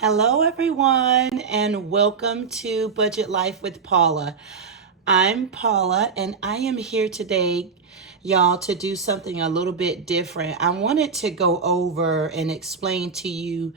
Hello, everyone, and welcome to Budget Life with Paula. I'm Paula, and I am here today, y'all, to do something a little bit different. I wanted to go over and explain to you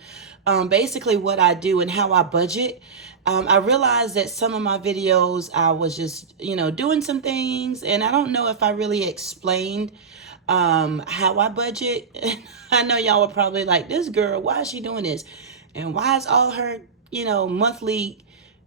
basically what I do and how I budget. I realized that some of my videos, I was just, doing some things, and I don't know if I really explained how I budget. I know y'all were probably like, this girl, why is she doing this? And why is all her, monthly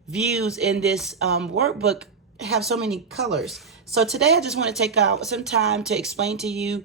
views in this workbook have so many colors? So today I just want to take out some time to explain to you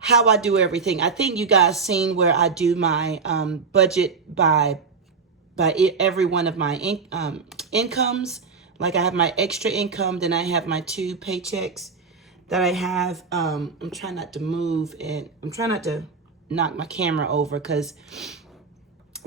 how I do everything. I think you guys seen where I do my budget by every one of my incomes. Like I have my extra income, then I have my 2 paychecks that I have. I'm trying not to move, and I'm trying not to knock my camera over because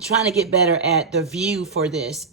trying to get better at the view for this.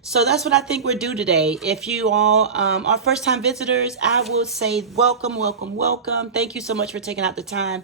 So that's what I think we're due today. If you all are first-time visitors, I will say welcome, welcome, welcome. Thank you so much for taking out the time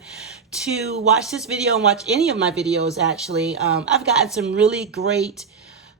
to watch this video and watch any of my videos, actually. I've gotten some really great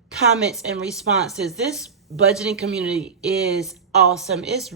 comments and responses. This budgeting community is awesome. It's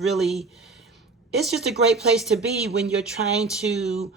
just a great place to be when you're trying to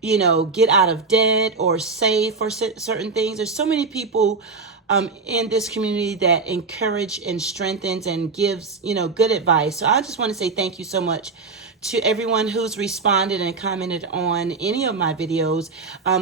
get out of debt or save for certain things. There's so many people in this community that encourage and strengthens and gives, good advice. So I just want to say thank you so much to everyone who's responded and commented on any of my videos,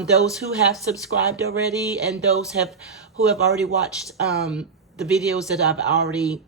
those who have subscribed already, and those who have already watched the videos that I've already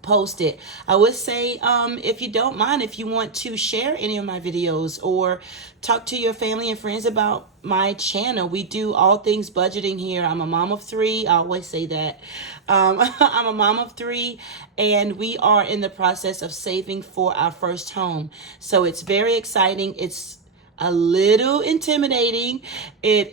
posted. I would say if you don't mind, if you want to share any of my videos or talk to your family and friends about my channel. We do all things budgeting here. I'm a mom of 3. I always say that. I'm a mom of 3, and we are in the process of saving for our first home. So it's very exciting. It's a little intimidating. It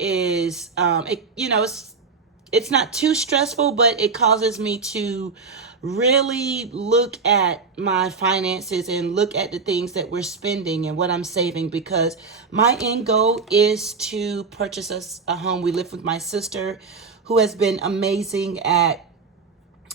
is, it's not too stressful, but it causes me to really look at my finances and look at the things that we're spending and what I'm saving, because my end goal is to purchase us a home. We live with my sister, who has been amazing at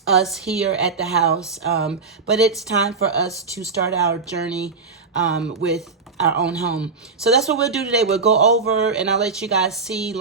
us here at the house, but it's time for us to start our journey with our own home. So that's what we'll do today. We'll go over and I'll let you guys see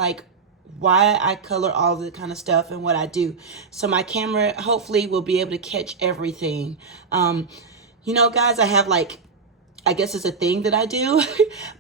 why I color all the kind of stuff and what I do. So my camera hopefully will be able to catch everything. Guys, I have I guess it's a thing that I do,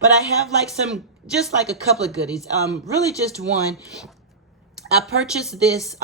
but I have just a couple of goodies. Really just one. I purchased this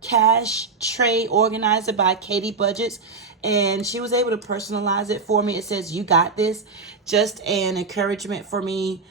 cash tray organizer by Katie Budgets, and she was able to personalize it for me. It says, "You got this." Just an encouragement for me.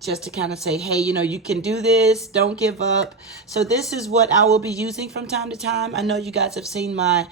Just to kind of say, hey, you can do this. Don't give up. So this is what I will be using from time to time. I know you guys have seen my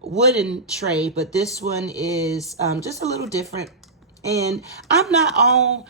wooden tray, but this one is just a little different. And I'm not all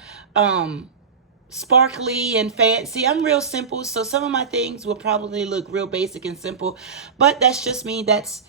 sparkly and fancy. I'm real simple. So some of my things will probably look real basic and simple, but that's just me. That's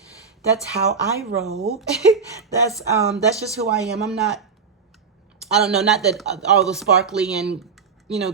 how I roll. That's just who I am. I don't know, not that all the sparkly and,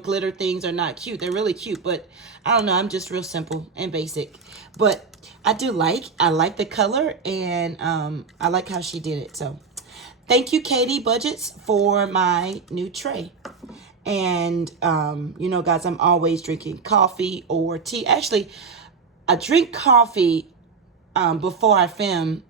glitter things are not cute. They're really cute, but I don't know. I'm just real simple and basic. But I like the color, and I like how she did it. So thank you, Katie Budgets, for my new tray. And, guys, I'm always drinking coffee or tea. Actually, I drink coffee before I film,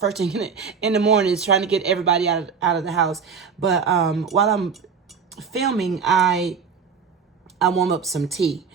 first thing in the morning, is trying to get everybody out of the house. But while I'm filming, I warm up some tea.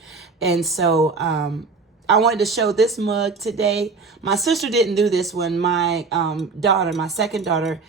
And so I wanted to show this mug today. My sister didn't do this one. My my second daughter,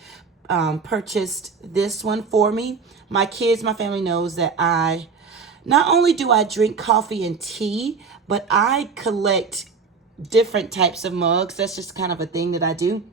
purchased this one for me. My family knows that not only do I drink coffee and tea, but I collect different types of mugs. That's just kind of a thing that I do.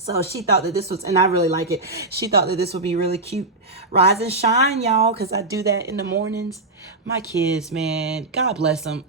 So she thought that this was, and I really like it, she thought that this would be really cute Rise and shine, y'all, because I do that in the mornings. My kids, man, God bless them.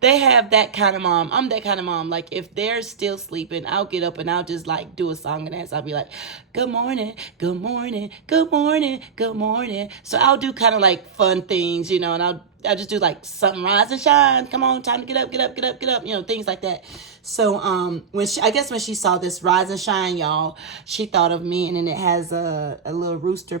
They have that kind of mom. I'm that kind of mom. Like, if they're still sleeping, I'll get up and I'll just like do a song and dance. I'll be like, good morning, good morning, good morning, good morning. So I'll do kind of like fun things, and I'll just do like something, rise and shine. Come on, time to get up, get up, get up, get up, things like that. So when she saw this rise and shine, y'all, she thought of me, and then it has a little rooster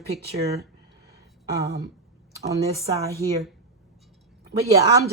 picture on this side here. But yeah, I'm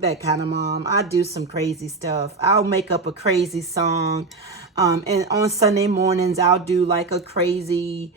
that kind of mom. I do some crazy stuff. I'll make up a crazy song. And on Sunday mornings, I'll do like a crazy,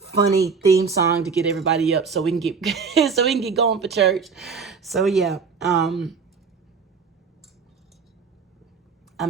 funny theme song to get everybody up so we can get going for church. So yeah, I'm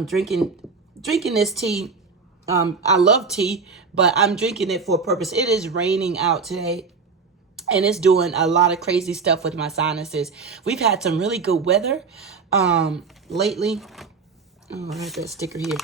drinking this tea. I love tea, but I'm drinking it for a purpose. It is raining out today, and it's doing a lot of crazy stuff with my sinuses. We've had some really good weather lately. Oh, I have that sticker here.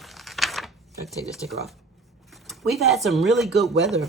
I have to take the sticker off. We've had some really good weather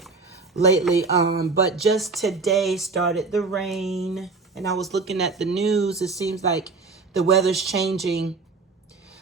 lately, but just today started the rain, and I was looking at the news. It seems like the weather's changing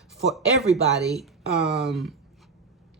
for everybody in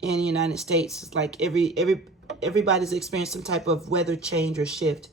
the United States. It's like everybody's experienced some type of weather change or shift.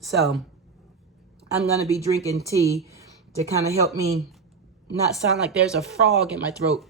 So I'm going to be drinking tea to kind of help me not sound like there's a frog in my throat.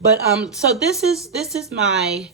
But so this is my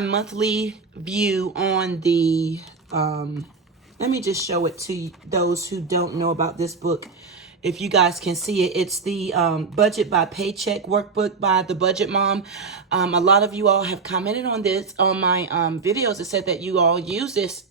monthly view on the let me just show it to those who don't know about this book. If you guys can see it, it's the Budget by Paycheck Workbook by the Budget Mom. A lot of you all have commented on this on my videos. It said that you all use this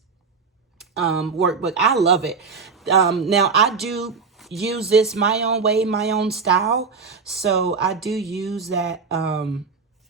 workbook. I love it. Now I do use this my own way, my own style. So I do use that,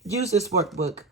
use this workbook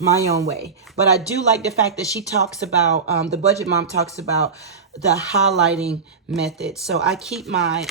my own way. But I do like the fact that she talks about, the Budget Mom talks about the highlighting method. So I keep my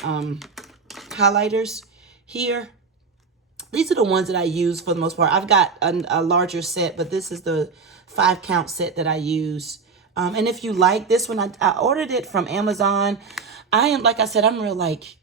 highlighters here. These are the ones that I use for the most part. I've got a larger set, but this is the 5-count set that I use. And if you like this one, I ordered it from Amazon. Like I said, I'm real like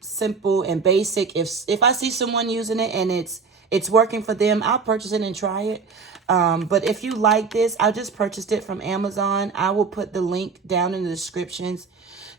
simple and basic. If I see someone using it and it's working for them, I'll purchase it and try it. But if you like this, I just purchased it from Amazon. I will put the link down in the descriptions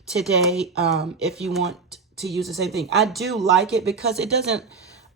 today if you want to use the same thing. I do like it because it doesn't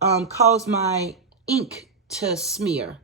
cause my ink to smear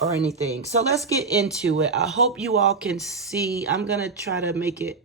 or anything. So let's get into it. I hope you all can see. I'm going to try to make it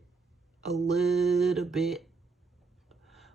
a little bit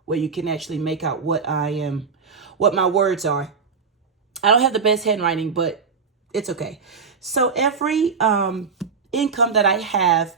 where you can actually make out what my words are. I don't have the best handwriting, but it's okay. So every income that I have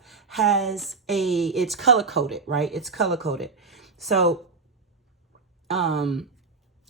it's color coded, right? It's color coded. So,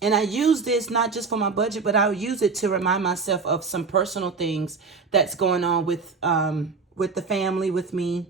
and I use this not just for my budget, but I'll use it to remind myself of some personal things that's going on with the family, with me,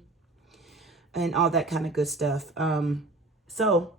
and all that kind of good stuff. So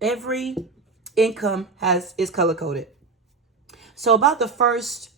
every income is color coded. So about the first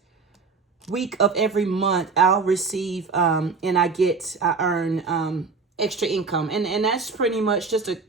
week of every month, I'll receive and I earn extra income, and that's pretty much just a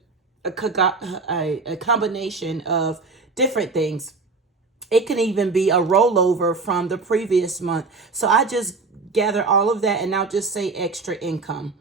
combination of different things. It can even be a rollover from the previous month. So I just gather all of that and I'll just say extra income.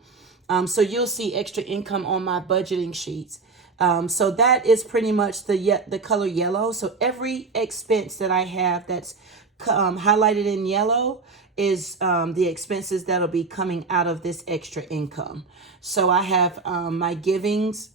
So you'll see extra income on my budgeting sheets. So that is pretty much the color yellow. So every expense that I have that's highlighted in yellow is the expenses that'll be coming out of this extra income. So I have my givings,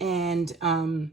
and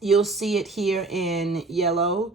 you'll see it here in yellow.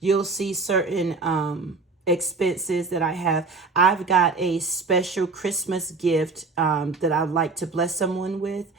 You'll see certain expenses that I have. I've got a special Christmas gift that I'd like to bless someone with.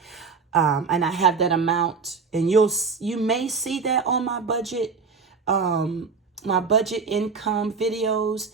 And I have that amount, and you may see that on my budget income videos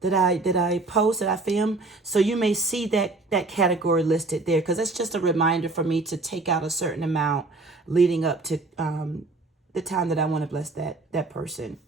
that I post, that I film. So you may see that category listed there, because that's just a reminder for me to take out a certain amount leading up to the time that I want to bless that person.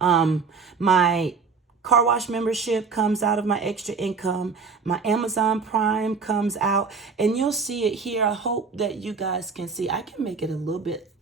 My car wash membership comes out of my extra income. My Amazon Prime comes out, and you'll see it here. I hope that you guys can see. I can make it a little bit.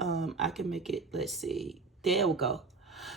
I can make it, let's see. There we go.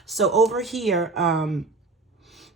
So over here,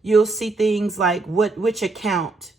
you'll see things like which account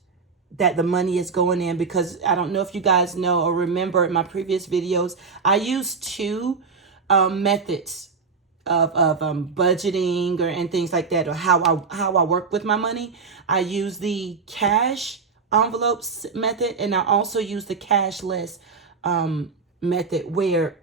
that the money is going in, because I don't know if you guys know or remember in my previous videos, I used two methods of budgeting and things like that, or how I work with my money. I use the cash envelopes method, and I also use the cashless method, where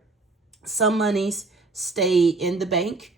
some monies stay in the bank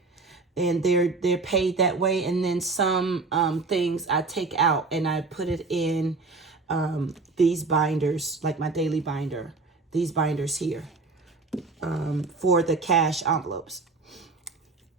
and they're paid that way, and then some things I take out and I put it in these binders, like my daily binder, these binders here, for the cash envelopes.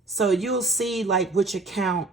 So you'll see like which account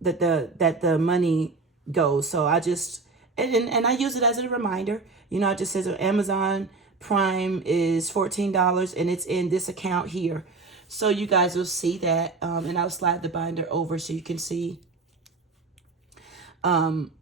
that the money goes. So I just and I use it as a reminder. You know, it just says Amazon Prime is $14 and it's in this account here. So you guys will see that, and I'll slide the binder over so you can see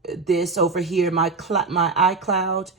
this over here, my iCloud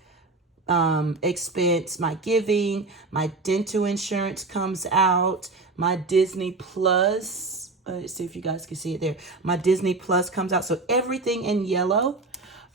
expense, my giving, my dental insurance comes out, my Disney Plus, let's see if you guys can see it there, my Disney Plus comes out. So everything in yellow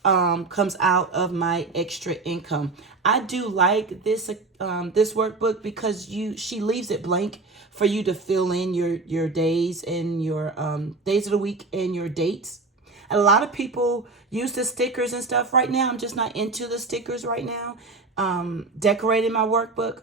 comes out of my extra income. I do like this this workbook because she leaves it blank for you to fill in your days and your days of the week and your dates. A lot of people use the stickers and stuff. Right now, I'm just not into the stickers right now. Decorating my workbook.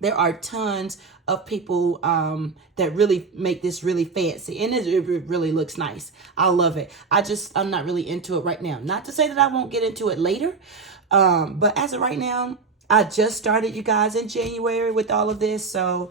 There are tons of people that really make this really fancy, and it really looks nice. I love it. I'm not really into it right now. Not to say that I won't get into it later, but as of right now, I just started, you guys, in January with all of this. So,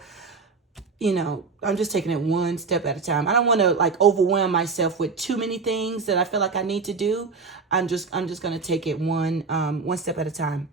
you know, I'm just taking it one step at a time. I don't want to like overwhelm myself with too many things that I feel like I need to do. I'm just going to take it one step at a time.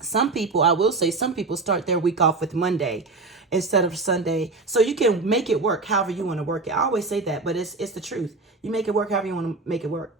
Some people, I will say, some people start their week off with Monday instead of Sunday. So you can make it work however you want to work it. I always say that, but it's the truth. You make it work however you want to make it work.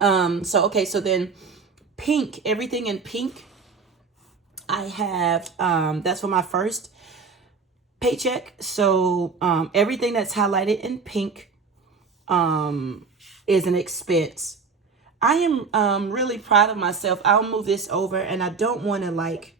So then pink, everything in pink, I have, that's for my first paycheck. So everything that's highlighted in pink is an expense. I am really proud of myself. I'll move this over, and I don't want to like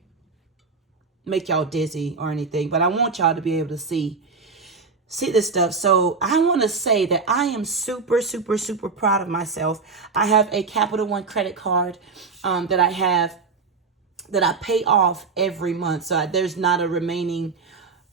make y'all dizzy or anything, but I want y'all to be able to see this stuff. So I want to say that I am super, super, super proud of myself. I have a Capital One credit card that I pay off every month. So there's not a remaining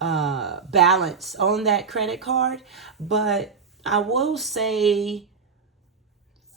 balance on that credit card. But I will say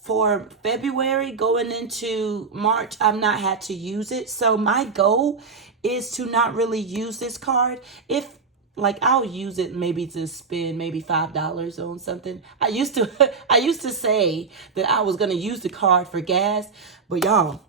for February going into March, I've not had to use it. So my goal is to not really use this card. If like I'll use it maybe to spend maybe $5 on something. I used to say that I was going to use the card for gas, but y'all,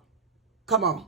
come on.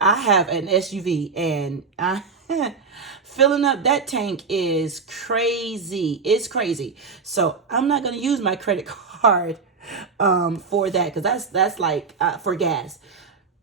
I have an SUV, and filling up that tank is crazy. It's crazy. So I'm not going to use my credit card for that, because that's like for gas.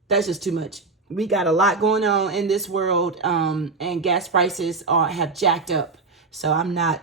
That's just too much. We got a lot going on in this world, and gas prices have jacked up. So I'm not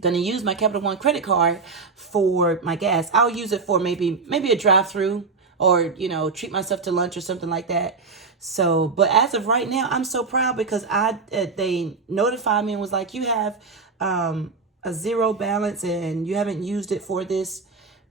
going to use my Capital One credit card for my gas. I'll use it for maybe a drive-through, or, you know, treat myself to lunch or something like that. So, but as of right now, I'm so proud because they notified me and was like, you have a zero balance and you haven't used it for this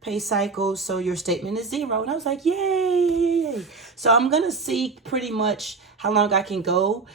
pay cycle, so your statement is zero. And I was like, yay. So I'm going to see pretty much how long I can go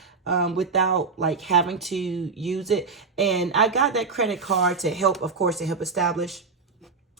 without like having to use it. And I got that credit card to help, of course, to help establish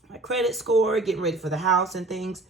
my credit score, getting ready for the house and things.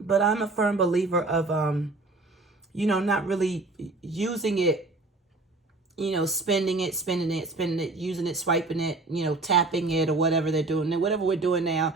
But I'm a firm believer of, you know, not really using it spending it, using it, swiping it, tapping it or whatever they're doing, whatever we're doing now,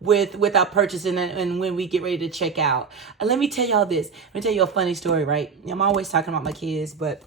with our purchasing and when we get ready to check out. Let me tell y'all this. Let me tell you a funny story, right? I'm always talking about my kids, but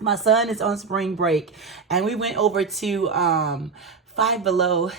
my son is on spring break and we went over to Five Below.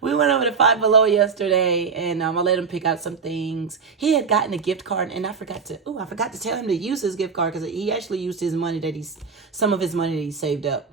We went over to Five Below yesterday, and I let him pick out some things. He had gotten a gift card, and I forgot to tell him to use his gift card because he actually used some of his money that he saved up.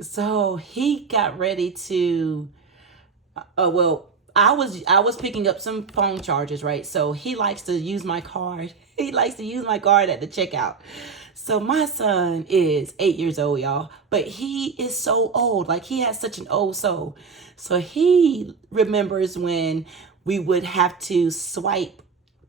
So he got ready to. I was picking up some phone charges, right? So he likes to use my card. He likes to use my card at the checkout. So my son is 8 years old, y'all, but he is so old. Like, he has such an old soul. So he remembers when we would have to swipe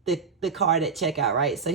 the card at checkout, right? So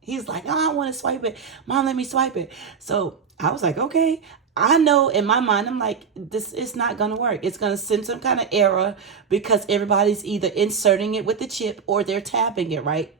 he's like, oh, I want to swipe it. Mom, let me swipe it. So I was like, okay. I know in my mind, I'm like, this is not going to work. It's going to send some kind of error because everybody's either inserting it with the chip or they're tapping it, right?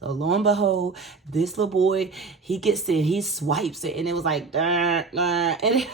So lo and behold, this little boy, he gets it, he swipes it, and it was like, and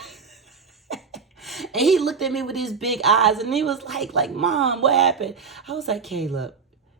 he looked at me with his big eyes, and he was like, Mom, what happened? I was like, Caleb,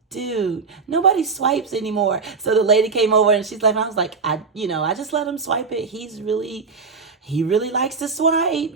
dude, nobody swipes anymore. So the lady came over, and she's like, I was like, I just let him swipe it. He really likes to swipe,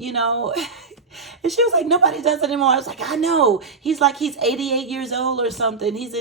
And she was like, nobody does it anymore. I was like, I know. He's 88 years old or something. He's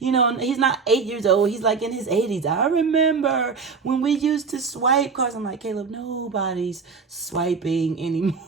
not 8 years old. He's like in his 80s. I remember when we used to swipe cards. I'm like, Caleb, nobody's swiping anymore.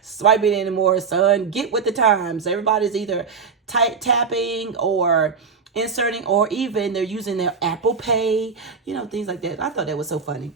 Swiping anymore, son. Get with the times. Everybody's either tapping or inserting, or even they're using their Apple Pay, things like that. I thought that was so funny.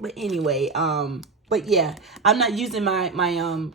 But anyway, but yeah, I'm not using my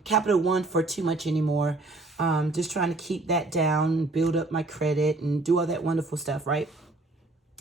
Capital One for too much anymore. Just trying to keep that down, build up my credit, and do all that wonderful stuff, right?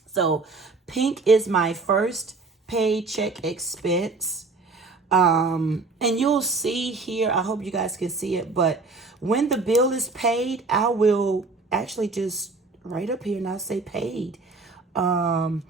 So pink is my first paycheck expense. And you'll see here, I hope you guys can see it, but when the bill is paid, I will actually just right up here and I'll say paid. I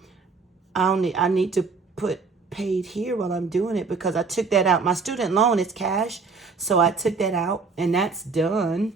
need to put paid here while I'm doing it because I took that out. My student loan is cash, so I took that out and that's done.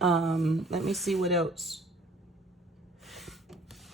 Let me see what else.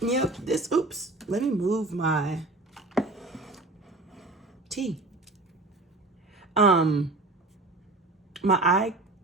Yep, let me move my tea. My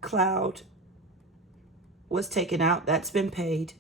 iCloud was taken out. That's been paid.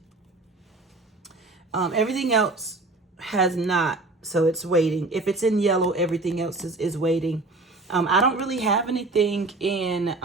Everything else has not. So it's waiting. If it's in yellow, everything else is waiting. I don't really have anything in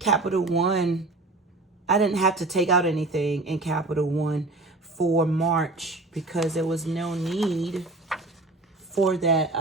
Capital One. I didn't have to take out anything in Capital One for March because there was no need for that.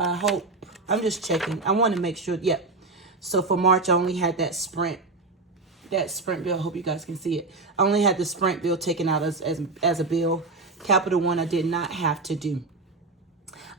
I'm just checking. I want to make sure. Yep. So for March, I only had that Sprint bill. I hope you guys can see it. I only had the Sprint bill taken out as a bill. Capital One, I did not have to do.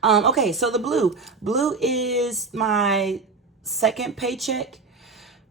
Okay, so the blue is my second paycheck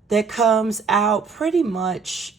that comes out pretty much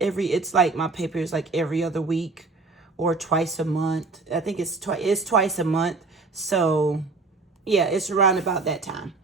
it's like my paper is like every other week or twice a month. I think it's twice a month. So yeah, it's around about that time.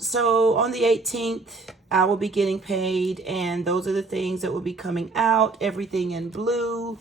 So on the 18th, I will be getting paid, and those are the things that will be coming out. Everything in blue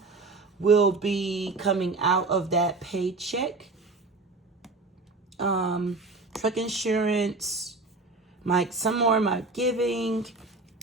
will be coming out of that paycheck. Truck insurance, some more of my giving,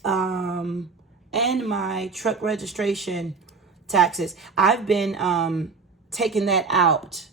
and my truck registration taxes. I've been taking that out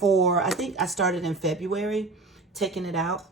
I think I started in February, taking it out.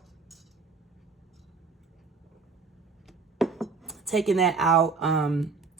Taking that out,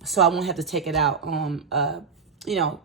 so I won't have to take it out on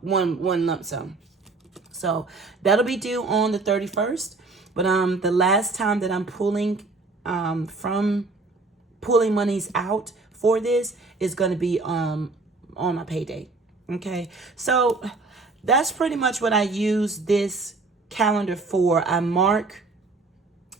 one lump sum. So that'll be due on the 31st. But the last time that I'm pulling monies out for this is going to be on my payday. Okay, so that's pretty much what I use this calendar for. I mark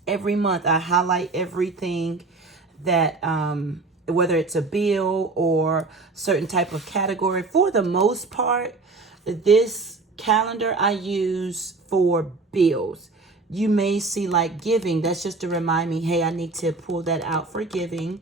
every month. I highlight everything that whether it's a bill or certain type of category. For the most part, this calendar I use for bills. You may see like giving. That's just to remind me, hey, I need to pull that out for giving.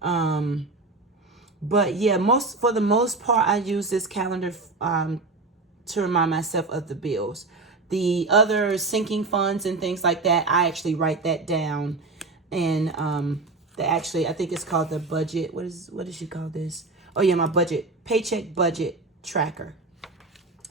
But yeah, for the most part, I use this calendar to remind myself of the bills. The other sinking funds and things like that, I actually write that down. And I think it's called the budget. What does she call this? Oh yeah, my paycheck budget tracker.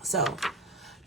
So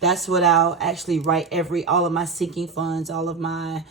that's what I'll actually write all of my sinking funds, all of my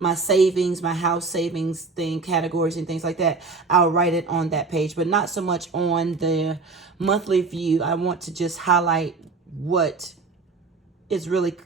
my savings, my house savings categories and things like that. I'll write it on that page, but not so much on the monthly view. I want to just highlight what is really,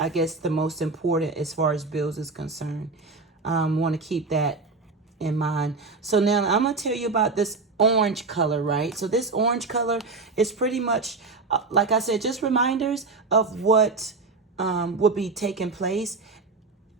I guess the most important as far as bills is concerned. Want to keep that in mind. So now I'm going to tell you about this orange color, right? So this orange color is pretty much, like I said, just reminders of what will be taking place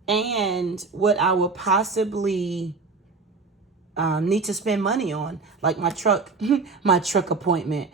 and what I will possibly need to spend money on, like my truck, my truck appointment.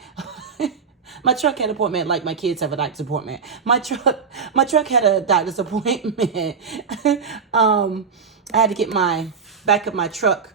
My truck had an appointment like my kids have a doctor's appointment. My truck had a doctor's appointment. I had to get my back of my truck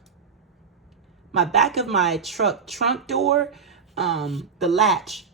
trunk door, the latch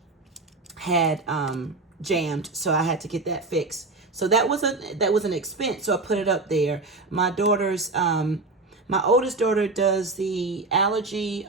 had jammed, so I had to get that fixed. So that was an expense. So I put it up there. My daughter's my oldest daughter does the allergy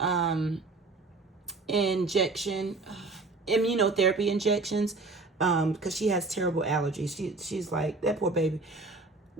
immunotherapy injections, because she has terrible allergies. She's like, that poor baby.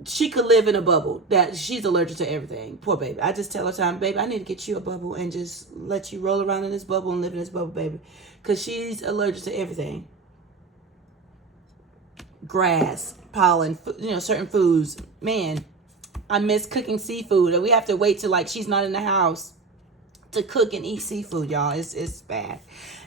She could live in a bubble. That she's allergic to everything. Poor baby. I just tell her time, baby, I need to get you a bubble and just let you roll around in this bubble and live in this bubble, baby, because she's allergic to everything. Grass, pollen, certain foods. Man, I miss cooking seafood, and we have to wait till like she's not in the house to cook and eat seafood, y'all. It's bad.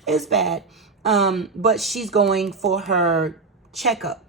It's bad. But she's going for her checkup,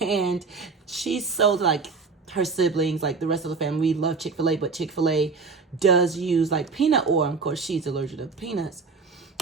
and she's so like her siblings, like the rest of the family, we love Chick-fil-A, but Chick-fil-A does use like peanut oil. Of course, she's allergic to peanuts.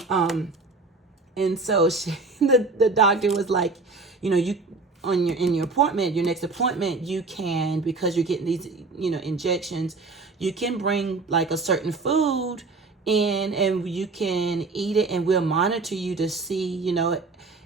And so the doctor was like, you in your appointment, your next appointment, you can, because you're getting these, injections, you can bring like a certain food in and you can eat it, and we'll monitor you to see,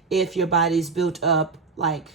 if your body's built up like,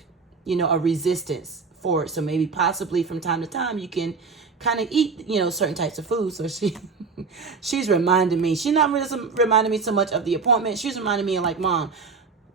a resistance for it. So maybe possibly from time to time you can kind of eat, certain types of food. So she's reminding me, she's not really reminding me so much of the appointment. She's reminding me like, Mom,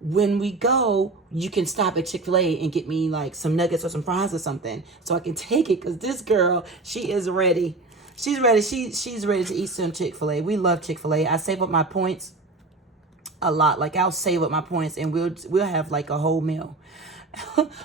when we go, you can stop at Chick-fil-A and get me like some nuggets or some fries or something so I can take it, because this girl, she is ready. She's ready. She's ready to eat some Chick-fil-A. We love Chick-fil-A. I save up my points a lot. Like I'll save up my points and we'll have like a whole meal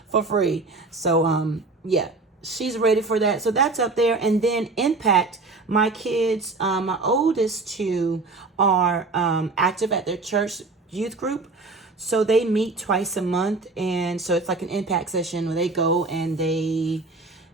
for free. So yeah, she's ready for that. So that's up there. And then Impact, my kids, my oldest two are active at their church youth group. So they meet twice a month, and so it's like an impact session where they go and they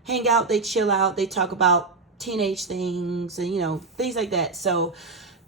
hang out, they chill out, they talk about teenage things and things like that. So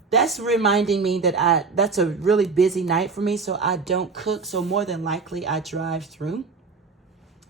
that's reminding me that that's a really busy night for me, so I don't cook. So more than likely I drive through.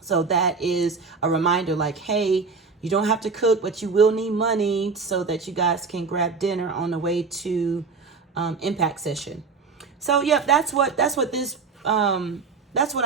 So that is a reminder like, hey, you don't have to cook, but you will need money so that you guys can grab dinner on the way to impact session. So yeah, that's what I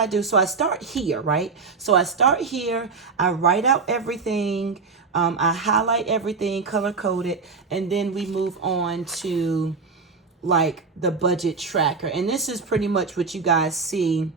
do. So I start here, right? So I start here, I write out everything, I highlight everything, color code it, and then we move on to like the budget tracker. And this is pretty much what you guys see.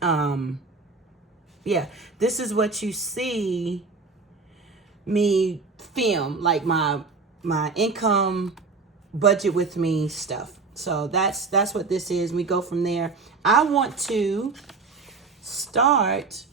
Yeah, this is what you see me film, like my income budget with me stuff. So that's what this is. We go from there. I want to start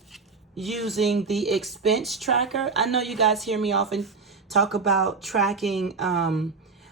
using the expense tracker. I know you guys hear me often talk about tracking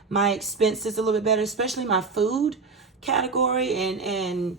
my expenses a little bit better, especially my food category and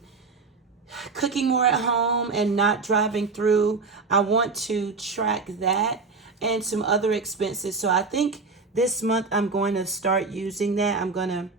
cooking more at home and not driving through. I want to track that and some other expenses. So I think this month I'm going to start using that. I'm going to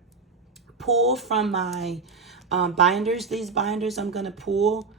pull from my binders, these binders. I'm going to pull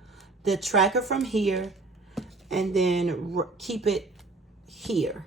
the tracker from here and then keep it here.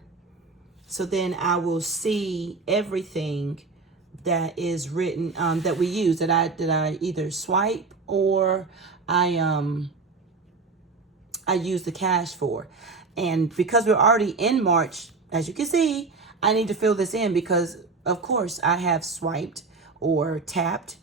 So then I will see everything that is written, that we use, that I either swipe or I use the cash for. And because we're already in March, as you can see, I need to fill this in because of course I have swiped or tapped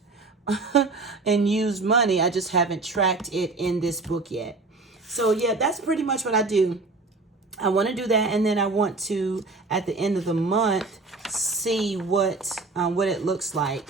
and used money. I just haven't tracked it in this book yet. So yeah, that's pretty much what I do. I want to do that, and then I want to, at the end of the month, see what it looks like,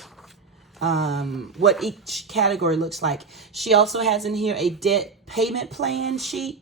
what each category looks like. She also has in here a debt payment plan sheet,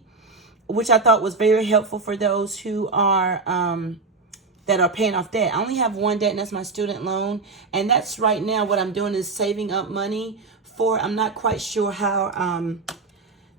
which I thought was very helpful for those who are that are paying off debt. I only have one debt, and that's my student loan, and that's right now what I'm doing is saving up money for. I'm not quite sure how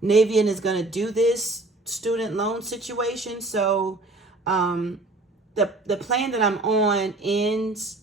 Navian is going to do this student loan situation. So the plan that I'm on ends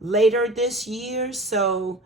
later this year. So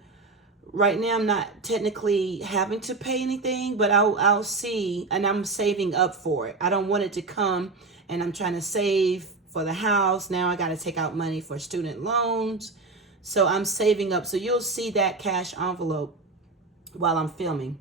right now I'm not technically having to pay anything, but I'll see, and I'm saving up for it. I don't want it to come and I'm trying to save for the house. Now I got to take out money for student loans. So I'm saving up. So you'll see that cash envelope while I'm filming.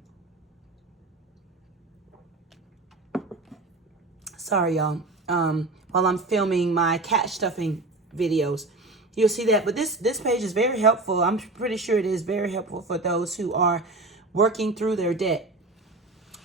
Sorry, y'all. While I'm filming my cat stuffing videos, you'll see that. But this page is very helpful. I'm pretty sure it is very helpful for those who are working through their debt.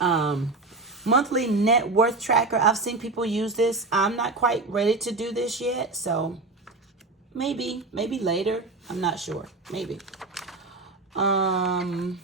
Monthly net worth tracker. I've seen people use this. I'm not quite ready to do this yet, so maybe later. I'm not sure. Maybe. Oh,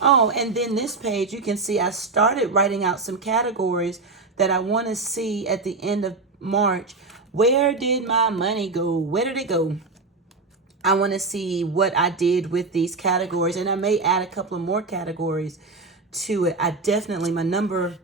and then this page, you can see I started writing out some categories that I want to see at the end of March. Where did my money go? Where did it go? I want to see what I did with these categories, and I may add a couple of more categories to it. I definitely, my number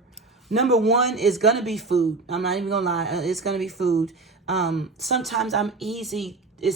one is going to be food. I'm not even going to lie. It's going to be food. Sometimes it's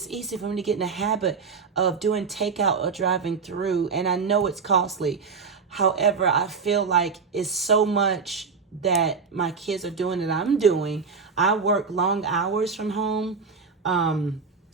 easy for me to get in the habit of doing takeout or driving through, and I know it's costly. However, I feel like it's so much that my kids are doing that I'm doing. I work long hours from home.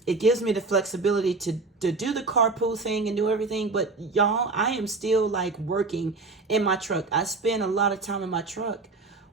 It gives me the flexibility to do the carpool thing and do everything. But y'all, I am still like working in my truck. I spend a lot of time in my truck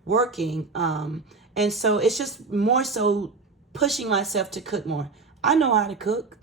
working. And so it's just more so pushing myself to cook more. I know how to cook.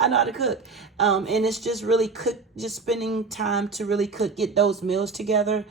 I know how to cook. And it's just really just spending time to really cook, get those meals together.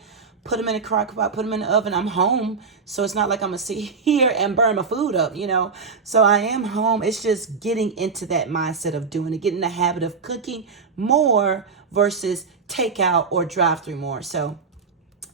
Put them in a crock pot, put them in the oven. I'm home, so it's not like I'm going to sit here and burn my food up, you know. So I am home. It's just getting into that mindset of doing it, getting the habit of cooking more versus takeout or drive through more. So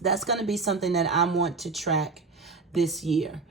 that's going to be something that I want to track this year.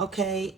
Okay.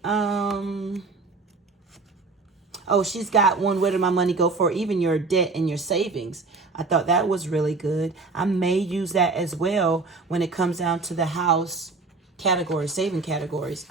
Oh, she's got one. Where did my money go for? Even your debt and your savings. I thought that was really good. I may use that as well when it comes down to the house categories, saving categories.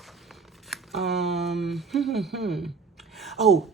Oh,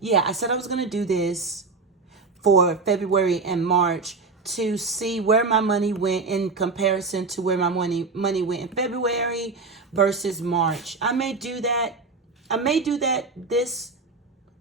yeah. I said I was going to do this for February and March to see where my money went in comparison to where my money went in February versus March. I may do that.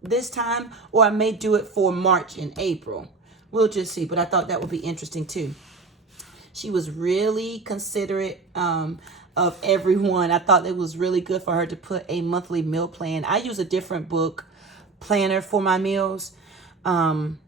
This time, or I may do it for March and April. We'll just see, but I thought that would be interesting too. She was really considerate of everyone. I thought it was really good for her to put a monthly meal plan. I use a different book planner for my meals. But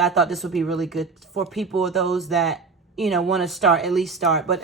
I thought this would be really good for people, those that, want to at least start. But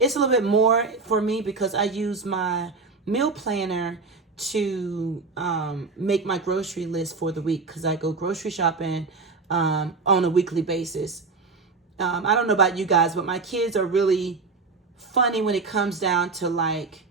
it's a little bit more for me because I use my meal planner to make my grocery list for the week, because I go grocery shopping on a weekly basis. I don't know about you guys, but my kids are really funny when it comes down to like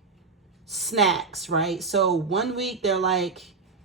snacks, right? So one week they're like,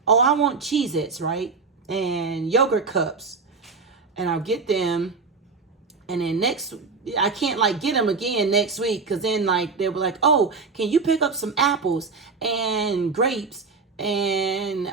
oh, I want Cheez-Its, right? And yogurt cups. And I'll get them. And then I can't like get them again next week, because then like they were like, oh, can you pick up some apples and grapes and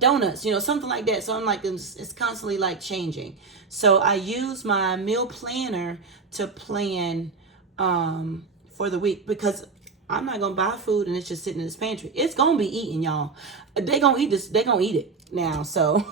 donuts, something like that. So I'm like, it's constantly like changing. So I use my meal planner to plan for the week, because I'm not gonna buy food and it's just sitting in this pantry. It's gonna be eaten, y'all. They gonna eat this. They gonna eat it now. So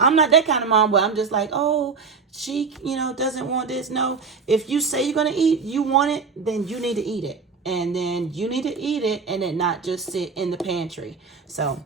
I'm not that kind of mom where I'm just like, oh, she, doesn't want this. No, if you say you're gonna eat, you want it, then you need to eat it. And then you need to eat it and then not just sit in the pantry. So,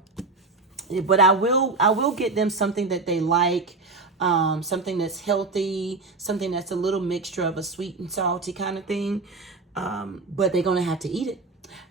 but I will get them something that they like, something that's healthy, something that's a little mixture of a sweet and salty kind of thing. But they're gonna have to eat it.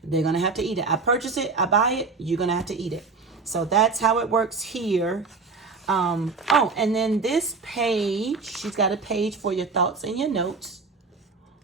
They're gonna have to eat it. I purchase it, I buy it, you're gonna have to eat it. So that's how it works here. Oh, and then this page, she's got a page for your thoughts and your notes.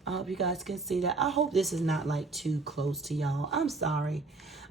I hope you guys can see that. I hope this is not like too close to y'all. I'm sorry.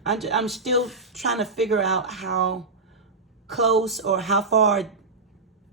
I'm still trying to figure out how close or how far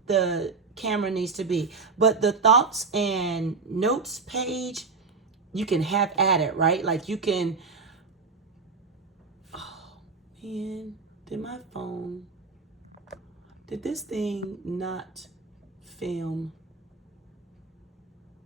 the camera needs to be. But the thoughts and notes page, you can have at it, right? Like you can, oh man, did this thing not film?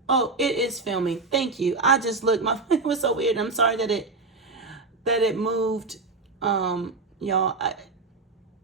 Oh, it is filming. Thank you. I just looked. It was so weird. I'm sorry that it moved. Y'all,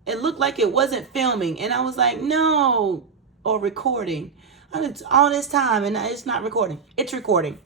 it looked like it wasn't filming, and I was like, no, or recording. It's all this time, and it's not recording. It's recording.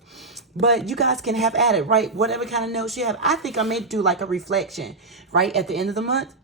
But you guys can have at it, right? Whatever kind of notes you have. I think I may do like a reflection right at the end of the month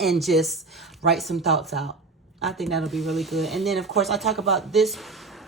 and just write some thoughts out. I think that'll be really good. And then, of course, I talk about this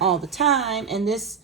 all the time. And this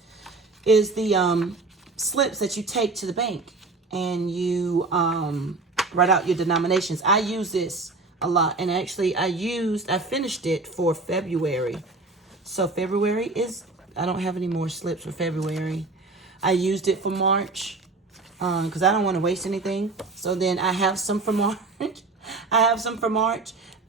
is the slips that you take to the bank. And you write out your denominations. I use this a lot. And actually, I finished it for February. So February I don't have any more slips for February. I used it for March because I don't want to waste anything. So then I have some for March.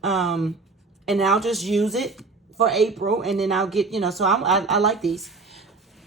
And I'll just use it for April, and then I'll get, so I like these.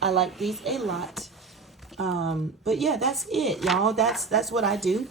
I like these a lot. But yeah, that's it, y'all. That's what I do.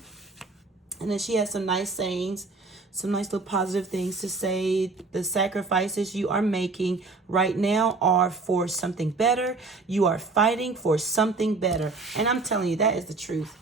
And then she has some nice sayings, some nice little positive things to say. The sacrifices you are making right now are for something better. You are fighting for something better. And I'm telling you, that is the truth.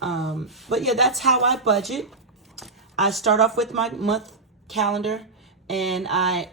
But yeah, that's how I budget. I start off with my month calendar, and I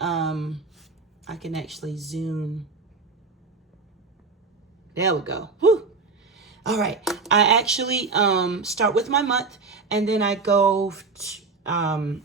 can actually zoom. There we go. Whew. All right. I actually start with my month, and then I go and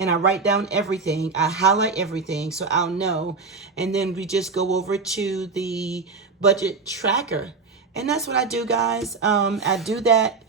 I write down everything. I highlight everything so I'll know. And then we just go over to the budget tracker. And that's what I do, guys. I do that,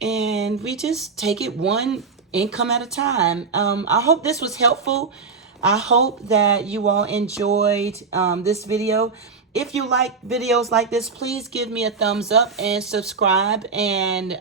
and we just take it one income at a time. I hope this was helpful. I hope that you all enjoyed this video. If you like videos like this, please give me a thumbs up and subscribe, and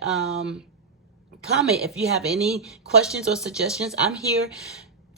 comment if you have any questions or suggestions. I'm here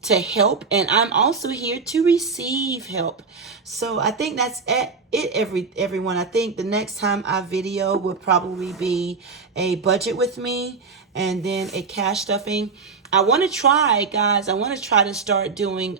to help, and I'm also here to receive help. So I think that's it, everyone. I think the next time I video will probably be a budget with me, and then a cash stuffing. I want to try, guys. I want to try to start doing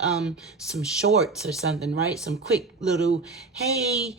some shorts or something, right? Some quick little, hey,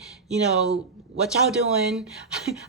what y'all doing?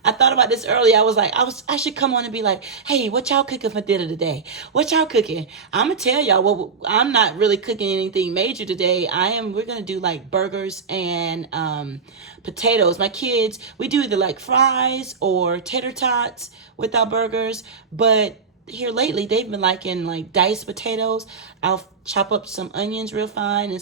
I thought about this earlier. I was like, I should come on and be like, hey, what y'all cooking for dinner today? What y'all cooking? I'm gonna tell y'all, well, I'm not really cooking anything major today. We're gonna do like burgers and potatoes. My kids, we do either like fries or tater tots with our burgers, but here lately they've been liking like diced potatoes. I'll chop up some onions real fine and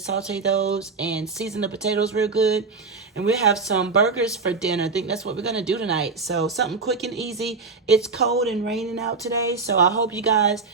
saute those and season the potatoes real good. And we'll have some burgers for dinner. I think that's what we're going to do tonight. So something quick and easy. It's cold and raining out today. So I hope you guys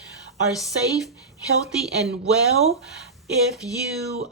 are safe, healthy, and well. If you,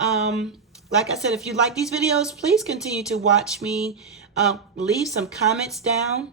like I said, if you like these videos, please continue to watch me. Leave some comments down.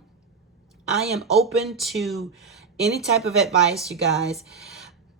I am open to any type of advice, you guys.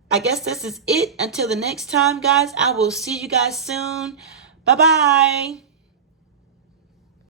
I guess this is it. Until the next time, guys, I will see you guys soon. Bye-bye.